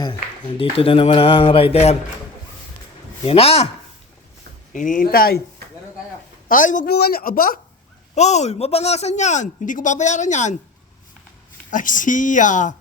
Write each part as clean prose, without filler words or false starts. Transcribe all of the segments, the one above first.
Yan. Nandito na naman ang rider. Yan na! Iniintay. Ay, wag mo nga. Aba? Hoy, mabangasan yan. Hindi ko babayaran yan. Ay, siya.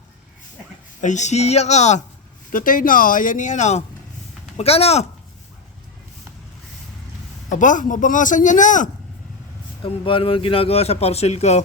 Ay, siya ka. Tutoy na. Ayan ni ano. Magkano? Aba, mabangasan yan na. Tama ba naman ginagawa sa parcel ko?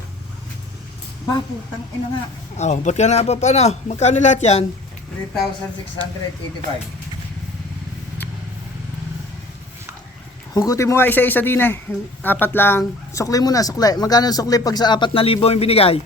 Ba, putang ina nga. Oh, ba't ka na ba pa na? Magkano lahat yan? 3,685. Hugutin mo nga isa-isa din eh. Apat lang. Sukli mo na, sukli. Magkano sukli pag sa 4,000 yung binigay?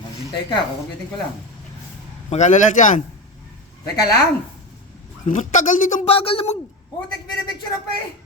Maghintay ka, kukupitin ko lang. Magkano lahat yan? Teka lang! Matagal nitong bagal na mag... Putik, pinipicture pa eh!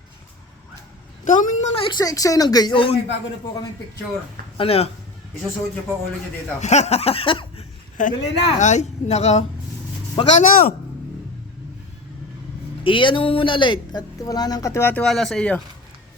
Daming mga ekse-ekse ng Sir, gayon. may bago na po kaming picture. Ano yun? Isusuot niyo po ulo niyo dito. Bili na! Ay, nako. Magkano? I-ano mo muna ulit. At wala nang katiwa-tiwala sa iyo.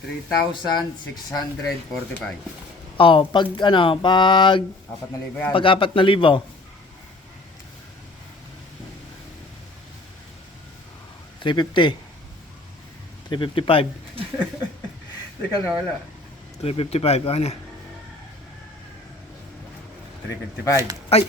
3,645. Oh, pag ano, pag 4,000 yan. pag 4,000. 350. 355. Teka na, wala. 355. Ano? 355. Ay!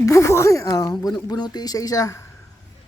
Buhay! Ah, bunuti isa-isa.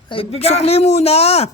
Ay, Magbiga! sukli muna!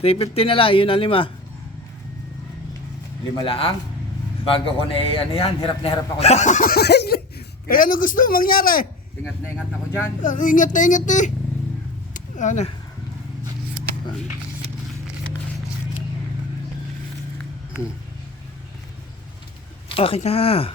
350 na lang, yun ang 5. 5 laang. Bago ko na ano yan, hirap na hirap ako dyan. Ay, ano gusto mong mangyari? Ingat na ingat ako dyan. Ingat na ingat eh. Ano? Okay na.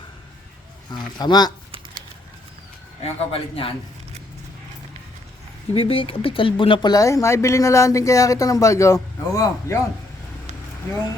Ah, tama. Ayun kapalit niyan. Ibibigay, abay, kalbo na pala eh. Maibili na lang din kaya kita ng bago. Oo, yun. Yung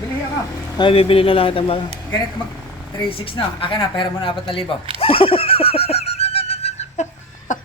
bili ako. Ay, bibili na lang kita ng bago. Ganit mag 3,600 na. Akin na, pera mo na 4,000.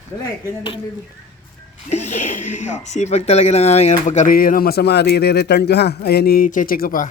Dali, ganyan din ang bibig. Ganyan din ang bibig ko. Sipag talaga ng aking pagkariyo na masama. Re-return ko ha. Ayan, i-check ko pa.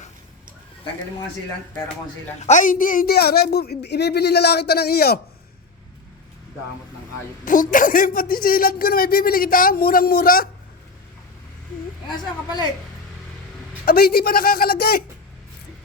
Tanggalin mo nga ang sealant, pera mo ang sealant. Ay, hindi. Aray, ibibili na lang kita ng iyo. Damot ng hayop. Puta, pati silat ko na may bibili kita. Murang-mura. Nasa kapalit. Abay, hindi pa nakakalagay.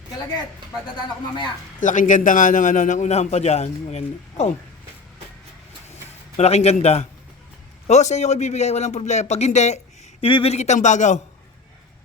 Kalagit, patadaan ako mamaya. Laking ganda nga ng ano, ng unahan pa dyan. Maganda. Oh. Malaking ganda. Oo, sa iyo ko ibibigay, walang problema. Pag hindi, ibibili kitang bagaw.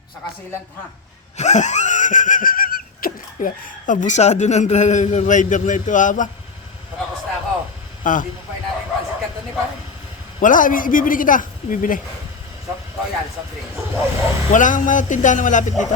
Saka sealant ha. Abusado ng rider na ito, ha ba? Tapos na ako. Ah. Hindi mo pa inaling pansit kanto ni pare. Wala, ibibili kita. Ibibili. Royal, soft drinks. Wala kang tindahan na malapit dito.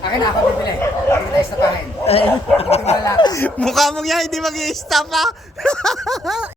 Akin na ako bibili. Hindi kita istapahin. Ay, Hindi ko malata. mukha mong yan, hindi mag-i-stop ha.